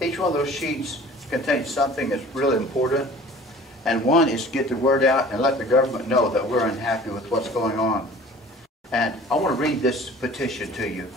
Each one of those sheets contains something that's really important. And one is to get the word out and let the government know that we're unhappy with what's going on. And I want to read this petition to you.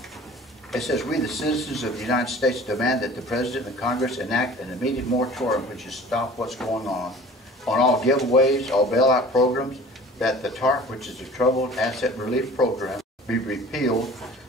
It says, "We, the citizens of the United States, demand that the President and Congress enact an immediate moratorium which is stop what's going on all giveaways, all bailout programs, that the TARP, which is the Troubled Asset Relief Program, be repealed,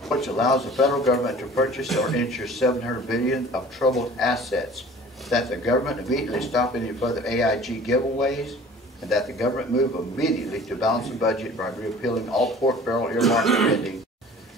which allows the federal government to purchase or insure $700 billion of troubled assets, that the government immediately stop any further AIG giveaways, and that the government move immediately to balance the budget by repealing all pork barrel earmark spending,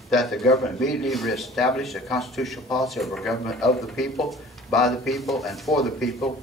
that the government immediately reestablish a constitutional policy of a government of the people, by the people, and for the people,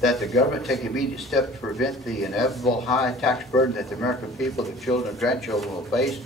that the government take immediate steps to prevent the inevitable high tax burden that the American people, the children and grandchildren will face,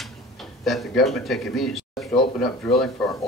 that the government take immediate steps to open up drilling for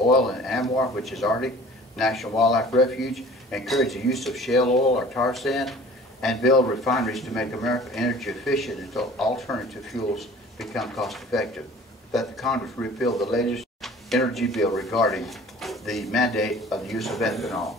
oil in ANWR, which is Arctic National Wildlife Refuge, encourage the use of shale oil or tar sand, and build refineries to make America energy efficient until alternative fuels become cost effective, that the Congress repeal the latest energy bill regarding the mandate of the use of ethanol."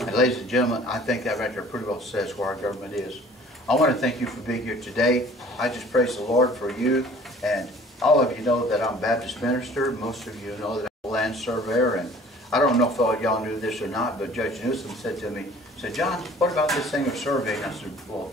And ladies and gentlemen, I think that right there pretty well says where our government is. I want to thank you for being here today. I just praise the Lord for you. And all of you know that I'm a Baptist minister. Most of you know that I'm a land surveyor. And I don't know if all y'all knew this or not, but Judge Newsom said to me, said, "John, what about this thing of surveying?" I said, "Well,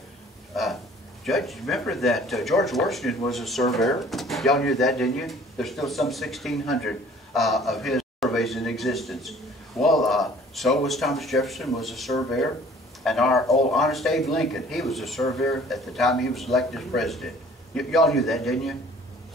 Judge, remember that George Washington was a surveyor? Y'all knew that, didn't you? There's still some 1,600 of his surveys in existence." Well, so was Thomas Jefferson, was a surveyor, and our old Honest Abe Lincoln, he was a surveyor at the time he was elected as president. Y'all knew that, didn't you?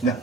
No.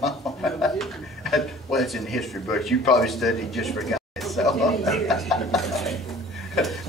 Well, it's in the history books. You probably studied and just forgot it. So.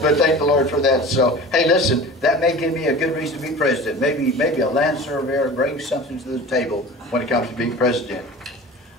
But thank the Lord for that. So, hey, listen, that may give me a good reason to be president. Maybe a land surveyor brings something to the table when it comes to being president.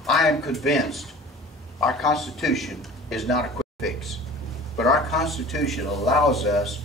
I am convinced our Constitution is not a quick fix. But our Constitution allows us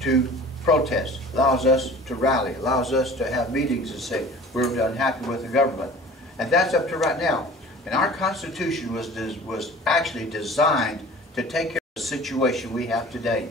to protest, allows us to rally, allows us to have meetings and say we're unhappy with the government. And that's up to right now. And our Constitution was actually designed to take care of the situation we have today.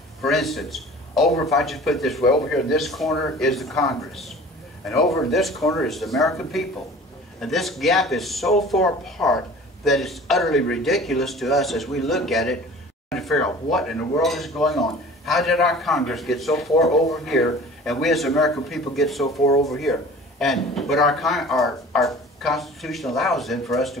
For instance, if I just put it this way, over here in this corner is the Congress. And over in this corner is the American people. And this gap is so far apart that it's utterly ridiculous to us as we look at it, trying to figure out what in the world is going on. How did our Congress get so far over here, and we as American people get so far over here? But our Constitution allows then for us to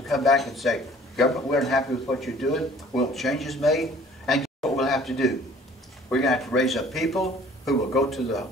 come back and say, "Government, we're unhappy with what you're doing. We want changes made, and guess what we'll have to do? We're going to have to raise up people who will go to the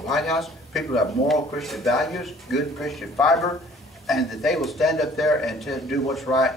White House, people who have moral Christian values, good Christian fiber, and that they will stand up there and to do what's right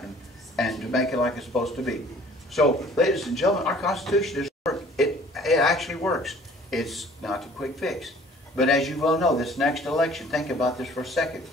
and to make it like it's supposed to be." So, ladies and gentlemen, our Constitution is work. It actually works. It's not a quick fix. But as you well know, this next election, think about this for a second.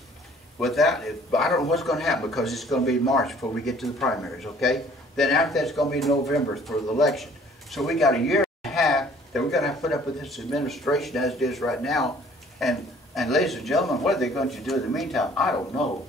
With that, I don't know what's going to happen because it's going to be March before we get to the primaries, okay? Then after that, it's going to be November for the election. So we got a year and a half that we're going to have to put up with this administration as it is right now. And ladies and gentlemen, what are they going to do in the meantime? I don't know.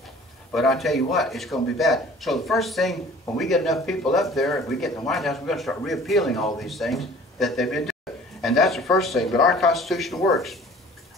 But I tell you what, it's going to be bad. So the first thing, when we get enough people up there, if we get in the White House, we're going to start repealing all these things that they've been doing. And that's the first thing. But our Constitution works.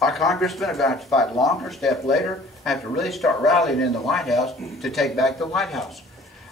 Our congressmen are going to have to fight longer, step later, have to really start rallying in the White House to take back the White House.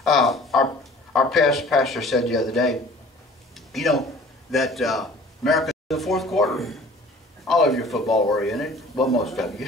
Our pastor said the other day, you know, that America's in the fourth quarter. All of you are football oriented. Well, most of you.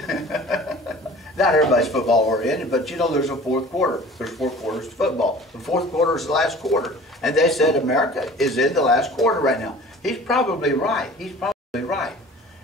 Not everybody's football oriented, but you know there's a fourth quarter. There's 4 quarters to football. The fourth quarter is the last quarter. And they said America is in the last quarter right now. He's probably right. He's probably right.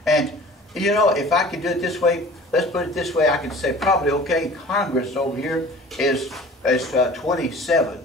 And you know, if I could do it this way, let's put it this way, I could say probably, okay, Congress over here is 27.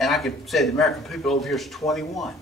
And I could say the American people over here is 21.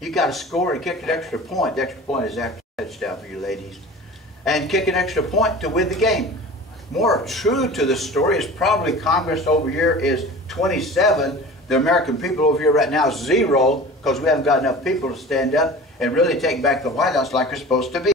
You got to score and kick an extra point. The extra point is after touchdown for you ladies. And kick an extra point to win the game. More true to the story is probably Congress over here is 27. The American people over here right now is 0 because we haven't got enough people to stand up and really take back the White House like we're supposed to be.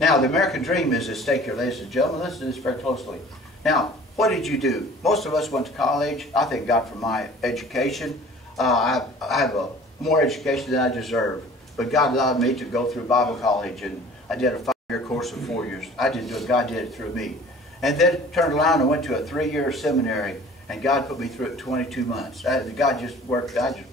Now, the American dream is at stake here, ladies and gentlemen. Listen to this very closely. Now, what did you do? Most of us went to college. I thank God for my education. I have more education than I deserve. But God allowed me to go through Bible college, and I did a 5-year course of 4 years. I didn't do it. God did it through me. And then turned around and went to a 3-year seminary, and God put me through it 22 months. God just worked. I just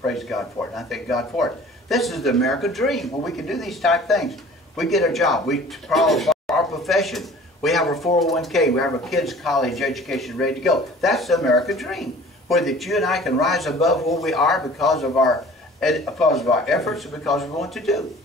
praise God for it, and I thank God for it. This is the American dream, where we can do these type things. We get a job. We follow our profession. We have our 401k. We have our kids' college education ready to go. That's the American dream, where that you and I can rise above where we are because of our efforts and because of what we want to do.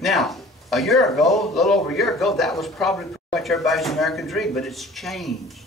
Now, a year ago, a little over a year ago, that was probably pretty much everybody's American dream, but it's changed.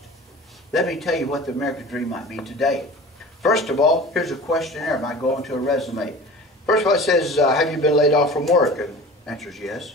Let me tell you what the American dream might be today. First of all, here's a questionnaire. It might go into a resume. First of all, it says, have you been laid off from work? And the answer is yes.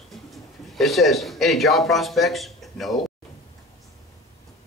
It says, any job prospects? No.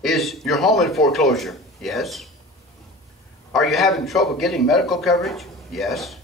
Is your home in foreclosure? Yes. Are you having trouble getting medical coverage? Yes.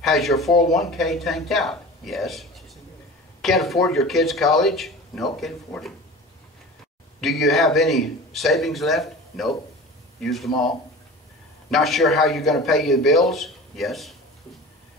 Has your 401k tanked out? Yes. Can't afford your kids' college? No, can't afford it. Do you have any savings left? Nope. Used them all. Not sure how you're going to pay your bills? Yes.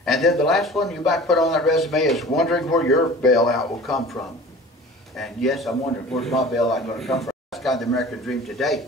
And then the last one you might put on that resume is wondering where your bailout will come from. And yes, I'm wondering where's my bailout going to come from. That's kind of the American dream today.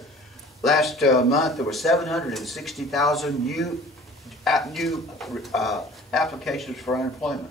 Last month there were 760,000 new applications for unemployment.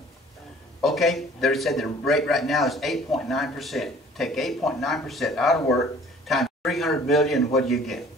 Okay, they said the rate right now is 8.9%. Take 8.9% out of work times 300 million, what do you get?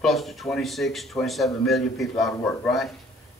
Close to 26, 27 million people out of work, right?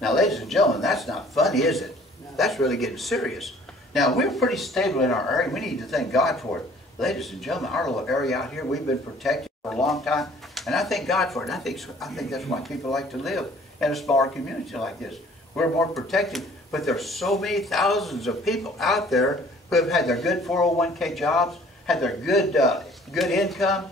Now, ladies and gentlemen, that's not funny, is it? That's really getting serious. Now, we're pretty stable in our area. We need to thank God for it. Ladies and gentlemen, our little area out here, we've been protected for a long time, and I thank God for it. And I think that's why people like to live in a smaller community like this. We're more protected, but there's so many thousands of people out there who have had their good 401k jobs, had their good income,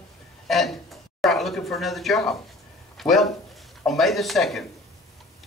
and they're out looking for another job. Well, on May the 2nd,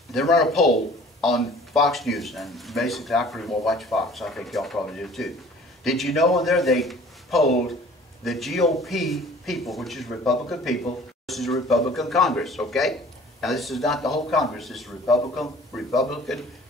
they run a poll on Fox News, and basically I pretty well watch Fox. I think y'all probably do too. Did you know on there they polled the GOP people, which is Republican people, versus Republican Congress, okay? Now this is not the whole Congress, this is Republican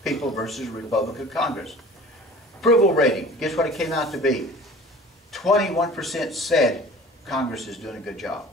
people versus Republican Congress. Approval rating, guess what it came out to be? 21% said Congress is doing a good job.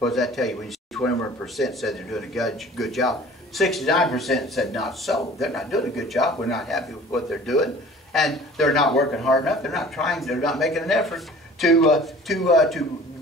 What does that tell you? When you see 21% said they're doing a good job, 69% said not so. They're not doing a good job. We're not happy with what they're doing, and they're not working hard enough. They're not trying. They're not making an effort to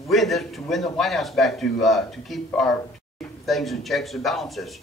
win the White House back, to keep our things in checks and balances.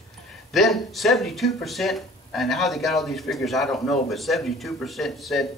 Then 72%, and how they got all these figures I don't know, but 72% said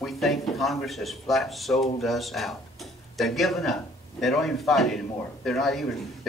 we think Congress has flat sold us out. They've given up. They don't even fight anymore. They're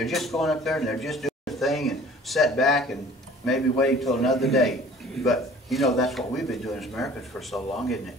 just going up there and they're just doing their thing and set back and maybe waiting till another day. But you know, that's what we've been doing as Americans for so long, isn't it?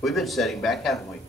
We've been sitting back, haven't we?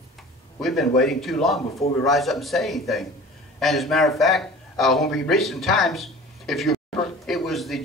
We've been waiting too long before we rise up and say anything. And as a matter of fact, when we recent times, if you remember, it was the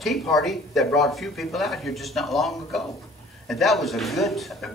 Tea Party that brought a few people out here just not long ago, and that was a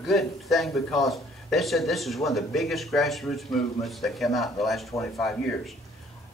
good thing, because they said this is one of the biggest grassroots movements that came out in the last 25 years.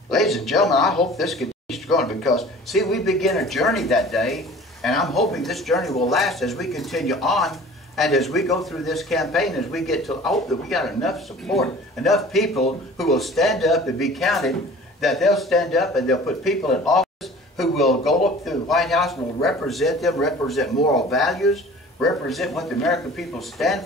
Ladies and gentlemen, I hope this continues going, because see, we begin a journey that day, and I'm hoping this journey will last as we continue on. And as we go through this campaign, as we get to, I hope that we got enough support, enough people who will stand up and be counted, that they'll stand up and they'll put people in office who will go up to the White House and will represent them, represent moral values, represent what the American people stand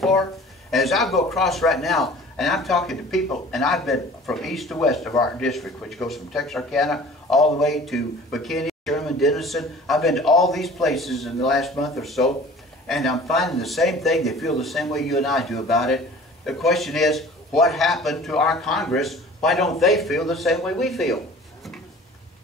for. And as I go across right now, and I'm talking to people, and I've been from east to west of our district, which goes from Texarkana all the way to McKinney, Sherman, Denison. I've been to all these places in the last month or so. And I'm finding the same thing. They feel the same way you and I do about it. The question is, what happened to our Congress? Why don't they feel the same way we feel?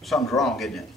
Something's wrong, isn't it?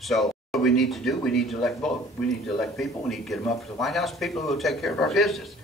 So what do we need to do? We need to elect both. We need to elect people. We need to get them up to the White House, people who will take care of our business.